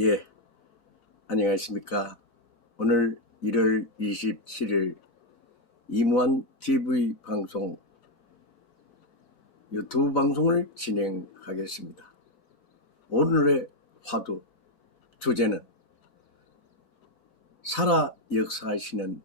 예, 안녕하십니까. 오늘 1월 27일 이무한 TV 방송, 유튜브 방송을 진행하겠습니다. 오늘의 화두 주제는 살아 역사하시는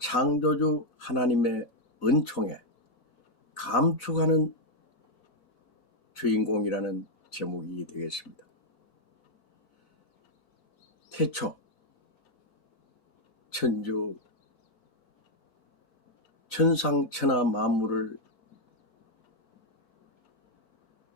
창조주 하나님의 은총에 감축하는 주인공이라는 제목이 되겠습니다. 태초 천주 천상천하 만물을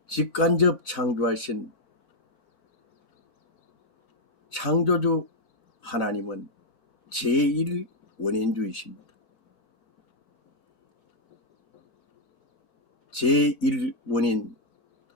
직간접 창조하신 창조주 하나님은 제1원인주이십니다. 제1원인,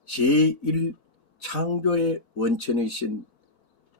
제1창조의 원천이신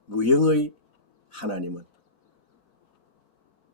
무형의 하나님은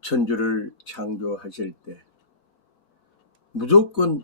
천주를 창조하실 때 무조건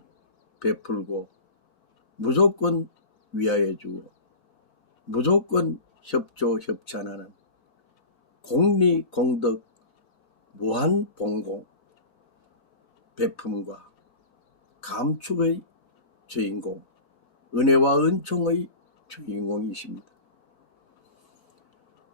베풀고 무조건 위하여 주고 무조건 협조협찬하는 공리공덕 무한봉공 베품과 감축의 주인공, 은혜와 은총의 주인공이십니다.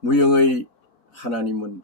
무형의 하나님은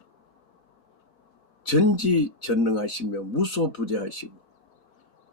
전지전능하시며 무소부재하시고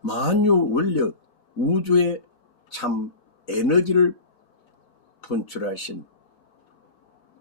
만유원력 우주의 참 에너지를 분출하신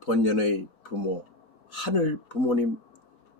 본연의 부모 하늘 부모님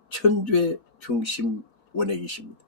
천주의 중심 원액이십니다.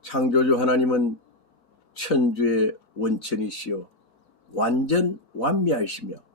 창조주 하나님은 천주의 원천이시요 완전 완미하시며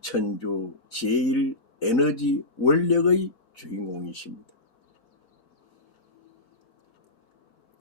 천주 제1 에너지 원력의 주인공이십니다.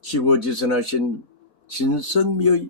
지고지선하신 진선미의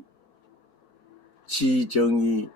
지정의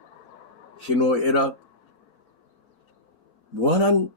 희노애락 무한한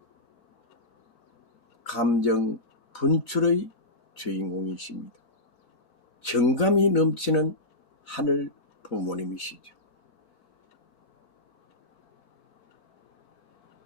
감정 분출의 주인공이십니다. 정감이 넘치는 하늘 부모님이시죠.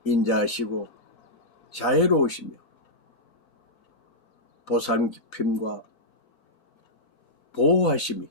인자하시고 자애로우시며 보상 깊음과 보호하심이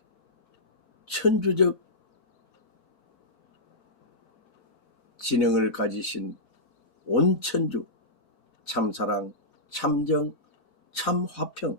천주적 지능을 가지신 온천주 참사랑 참정 참화평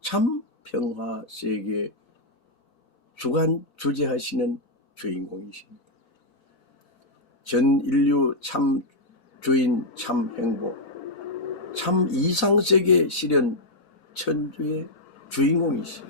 참평화 세계 주관 주재하시는 주인공이십니다. 전 인류 참 주인 참 행복 참 이상세계 실현 천주의 주인공이시죠.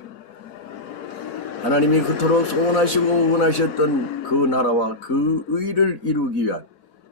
하나님이 그토록 소원하시고 원하셨던 그 나라와 그 의를 이루기 위한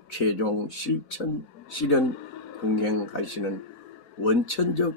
최종 실천 실현 공행하시는 원천적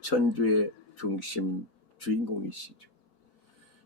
천주의 중심 주인공이시죠.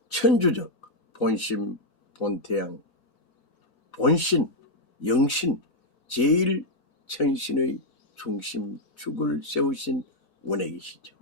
천주적 본심 본태양 본신 영신 제1천신의 중심 축을 세우신 원액이시죠.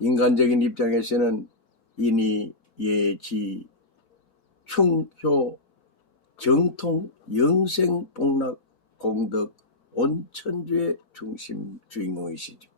인간적인 입장에서는 인이 예지 충효 정통 영생 복락 공덕 온천주의 중심 주인공이시죠.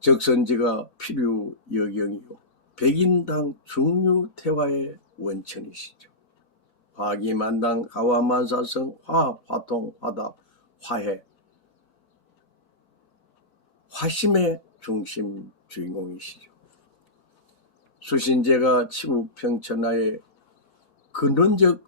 적선지가 필요 여경이요 백인당 중류태화의 원천이시죠. 화기만당 하와만사성 화합 화통 화답 화해 화심의 중심 주인공이시죠. 수신제가 치국평천하의 근원적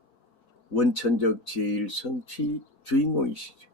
원천적 제1성취 주인공이시죠.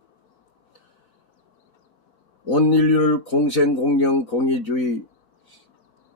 온 인류를 공생공영 공의주의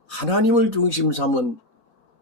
하나님을 중심 삼은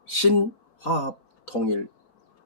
신화합통일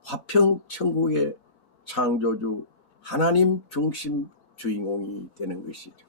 화평천국의 창조주 하나님 중심 주인공이 되는 것이죠.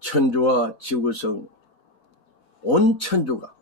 천주와 지구성 온 천주가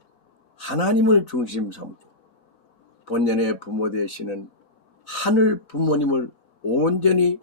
하나님을 중심 삼고 본연의 부모 되시는 하늘 부모님을 온전히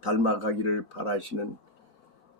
닮아가기를 바라시는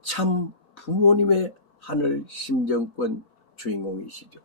참 부모님의 하늘 심정권 주인공이시죠.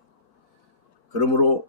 그러므로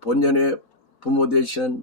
본연의 부모 되시는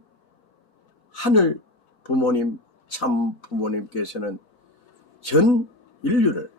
하늘 부모님, 참 부모님께서는 전 인류를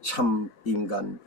참 인간,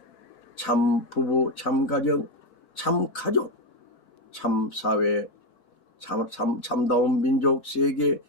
참 부부, 참 가정, 참 가족, 참 사회, 참다운 민족, 세계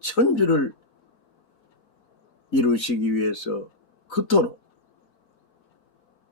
천주를 이루시기 위해서 그토록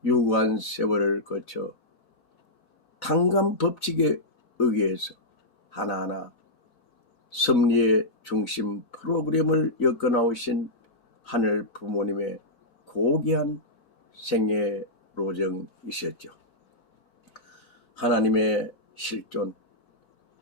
유구한 세월을 거쳐 당감 법칙에 의해서 하나하나 섭리의 중심 프로그램을 엮어나오신 하늘 부모님의 고귀한 생애 로정이셨죠. 하나님의 실존,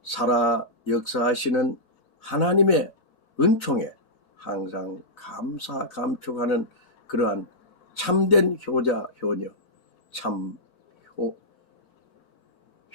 살아 역사하시는 하나님의 은총에 항상 감사 감축하는 그러한 참된 효자 효녀, 참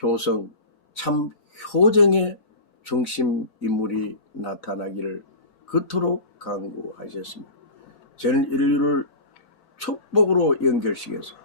효성, 참 효정의 중심 인물이 나타나기를 그토록 간구하셨습니다. 전 인류를 축복으로 연결시켜서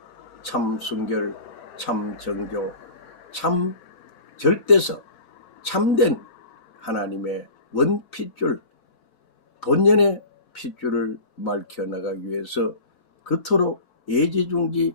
참 순결, 참 정조, 참 절대서, 참된 하나님의 원핏줄, 본연의 핏줄을 밝혀나가기 위해서 그토록 애지중지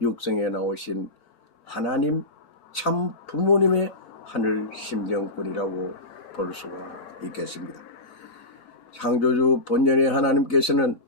육성해 나오신 하나님 참 부모님의 하늘 심정꾼이라고 볼 수가 있겠습니다. 창조주 본연의 하나님께서는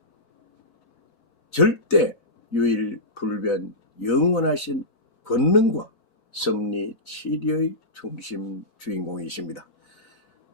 절대 유일 불변 영원하신 권능과 섭리 치리의 중심 주인공이십니다.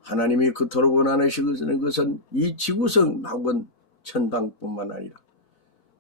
하나님이 그토록 원하시는 것은 이 지구성 낙원 천당뿐만 아니라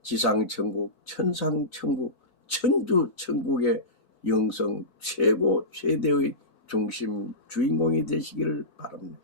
지상천국, 천상천국, 천주천국의 영성 최고 최대의 중심 주인공이 되시기를 바랍니다.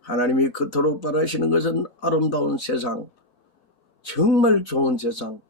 하나님이 그토록 바라시는 것은 아름다운 세상, 정말 좋은 세상,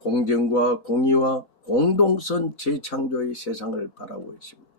공정과 공의와 공동선 재창조의 세상을 바라고 있습니다.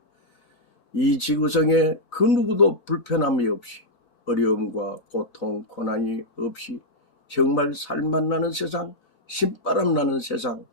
이 지구성에 그 누구도 불편함이 없이, 어려움과 고통, 고난이 없이 정말 살맛 나는 세상, 신바람 나는 세상,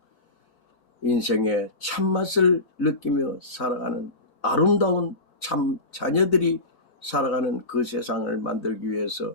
인생의 참맛을 느끼며 살아가는 아름다운 참 자녀들이 살아가는 그 세상을 만들기 위해서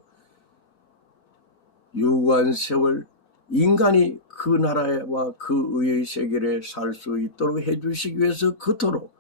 유구한 세월 인간이 그 나라와 그 의의 세계에 살 수 있도록 해주시기 위해서 그토록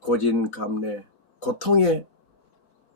고진감래, 고통의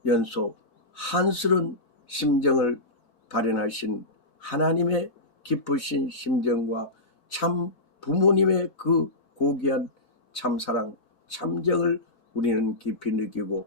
연속, 한스러운 심정을 발현하신 하나님의 기쁘신 심정과 참 부모님의 그 고귀한 참사랑, 참정을 우리는 깊이 느끼고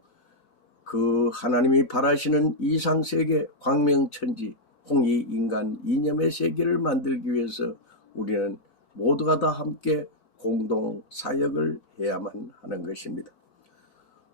그 하나님이 바라시는 이상세계, 광명천지, 홍익인간 이념의 세계를 만들기 위해서 우리는 모두가 다 함께 공동 사역을 해야만 하는 것입니다.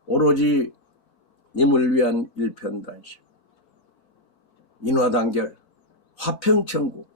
오로지 님을 위한 일편단심, 인화단결, 화평천국,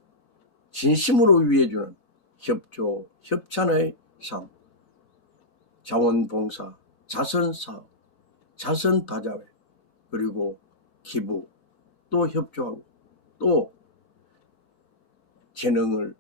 진심으로 위해주는 협조, 협찬의 삶, 자원봉사, 자선사업, 자선바자회, 그리고 기부, 또 협조하고, 또 재능을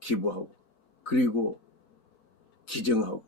기부하고, 그리고 기증하고,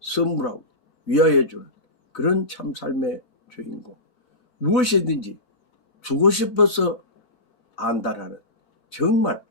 선물하고, 위하여주는 그런 참 삶의 주인공. 무엇이든지 주고 싶어서 안다라는 정말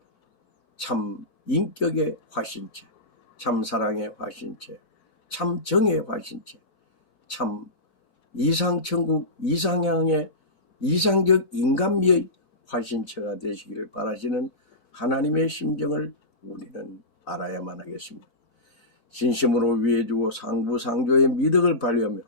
참 인격의 화신체, 참 사랑의 화신체, 참 정의 화신체, 참 이상천국, 이상향의 이상적 인간미의 화신체가 되시기를 바라시는 하나님의 심정을 우리는 알아야만 하겠습니다. 진심으로 위해주고 상부상조의 미덕을 발휘하며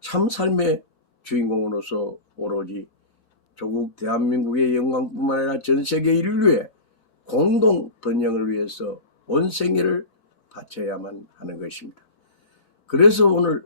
참 삶의 주인공으로서 오로지 조국 대한민국의 영광뿐만 아니라 전 세계 인류의 공동 번영을 위해서 온 생애를 바쳐야만 하는 것입니다. 그래서 오늘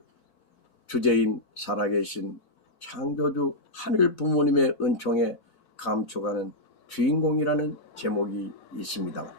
주제인 살아계신 창조주 하늘 부모님의 은총에 감축하는 주인공이라는 제목이 있습니다.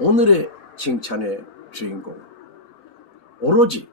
오늘의 칭찬의 주인공, 오로지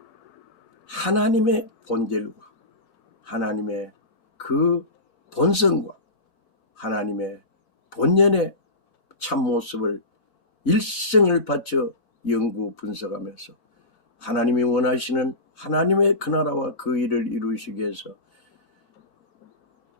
하나님의 본질과 하나님의 그 본성과 하나님의 본연의 참모습을 일생을 바쳐 연구 분석하면서 하나님이 원하시는 하나님의 그 나라와 그 일을 이루시기 위해서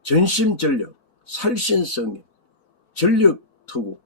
전심전력, 살신성인, 전력투구,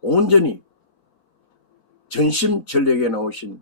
온전히 전심전력에 나오신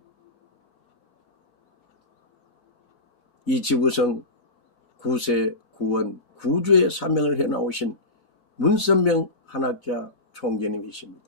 이 지구성 구세, 구원, 구주의 사명을 해나오신 문선명 한학자 총재님이십니다.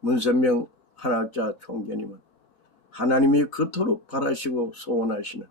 문선명 한학자 총재님은 하나님이 그토록 바라시고 소원하시는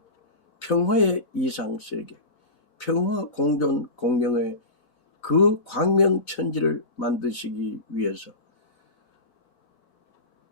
평화의 이상세계, 평화 공존 공영의 그 광명천지를 만드시기 위해서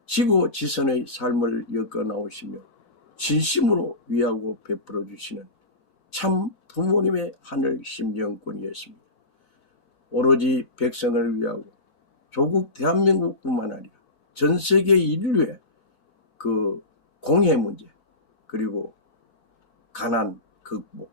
지고지선의 삶을 엮어 나오시며 진심으로 위하고 베풀어 주시는 참 부모님의 하늘 심정권이었습니다. 오로지 백성을 위하고 조국 대한민국뿐만 아니라 전 세계 인류의 그 공해 문제, 그리고 가난 극복,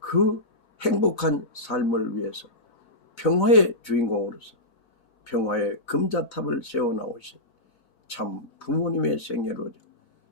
그 행복한 삶을 위해서 평화의 주인공으로서 평화의 금자탑을 세워 나오신 참 부모님의 생애로정,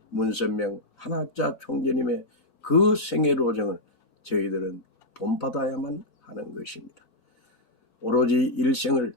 문선명 한학자 총재님의 그 생애로정을 저희들은 본받아야만 하는 것입니다. 오로지 일생을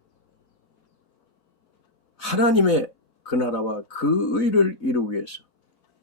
하나님의 그 나라와 그 의를 이루기 위해서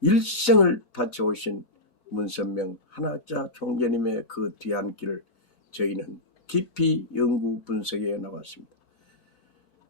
일생을 바쳐오신 문선명 한학자 총재님의 그 뒤안길을 저희는 깊이 연구 분석해 나왔습니다.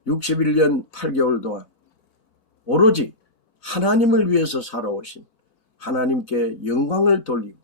61년 8개월 동안 오로지 하나님을 위해서 살아오신, 하나님께 영광을 돌리고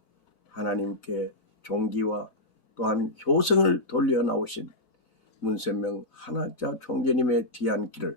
하나님께 존귀와 또한 효성을 돌려나오신 문선명 한학자 총재님의 뒤안길을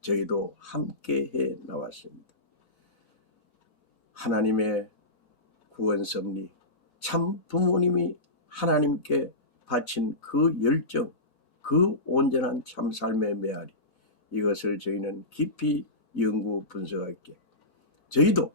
저희도 함께 해 나왔습니다. 하나님의 구원섭리, 참 부모님이 하나님께 바친 그 열정, 그 온전한 참 삶의 메아리, 이것을 저희는 깊이 연구 분석할게 저희도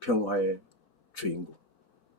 평화의 주인공,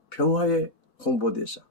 평화의 홍보대사,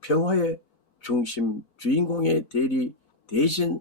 평화의 중심 주인공의 대리, 대신,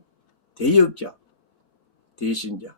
대역자, 대신자,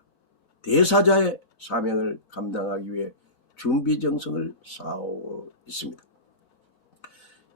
대사자의 사명을 감당하기 위해 준비정성을 쌓아오고 있습니다.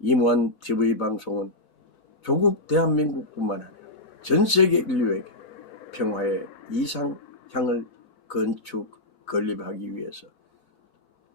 임원 TV방송은 조국 대한민국뿐만 아니라 전세계 인류에게 평화의 이상향을 건축, 건립하기 위해서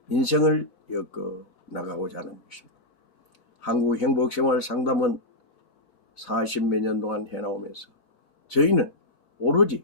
인생을 엮어 나가고자 하는 것입니다. 한국 행복생활 상담은 40몇 년 동안 해나오면서 저희는 오로지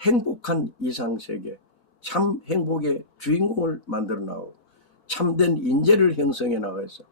행복한 이상세계, 참 행복의 주인공을 만들어 나가고 참된 인재를 형성해 나가서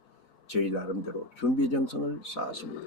저희 나름대로 준비정성을 쌓았습니다.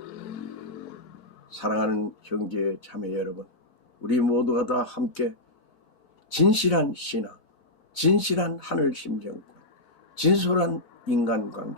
사랑하는 형제 자매 여러분, 우리 모두가 다 함께 진실한 신앙, 진실한 하늘 심정권, 진솔한 인간관계,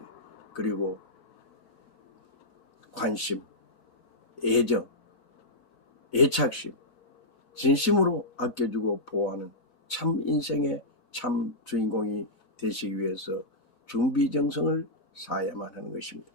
그리고 관심, 애정, 애착심, 진심으로 아껴주고 보호하는 참 인생의 참 주인공이 되시기 위해서 준비정성을 쌓아야만 하는 것입니다.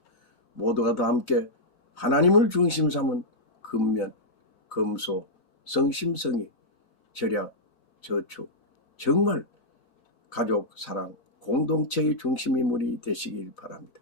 모두가 다 함께 하나님을 중심 삼은 근면, 검소, 성심성의, 절약, 저축, 정말 가족 사랑, 공동체의 중심인물이 되시길 바랍니다.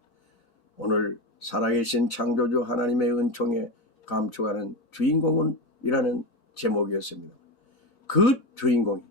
오늘 살아계신 창조주 하나님의 은총에 감축하는 주인공은 이라는 제목이었습니다. 그 주인공이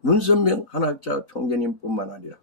문선명 한학자 총재님뿐만 아니라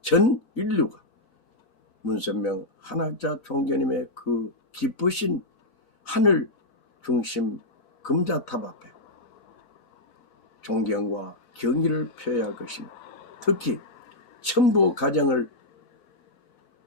전 인류가 문선명 한학자 총재님의 그 기쁘신 하늘 중심 금자탑 앞에 존경과 경의를 표해야 할 것입니다. 특히 천부 가정을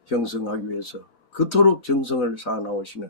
형성하기 위해서 그토록 정성을 쌓아 나오시는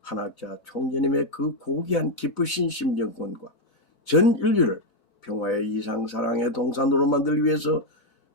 한학자 총재님의 그 고귀한 기쁘신 심정권과 전 인류를 평화의 이상사랑의 동산으로 만들기 위해서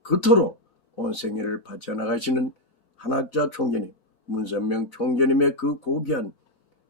그토록 온 생애를 바쳐나가시는 한학자 총재님, 문선명 총재님의 그 고귀한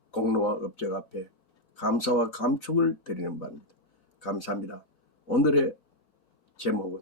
공로와 업적 앞에 감사와 감축을 드리는 바입니다. 감사합니다. 오늘의 제목은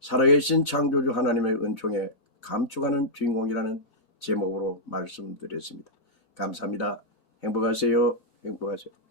살아계신 창조주 하나님의 은총에 감축하는 주인공이라는 제목으로 말씀드렸습니다. 감사합니다. 행복하세요. 행복하세요.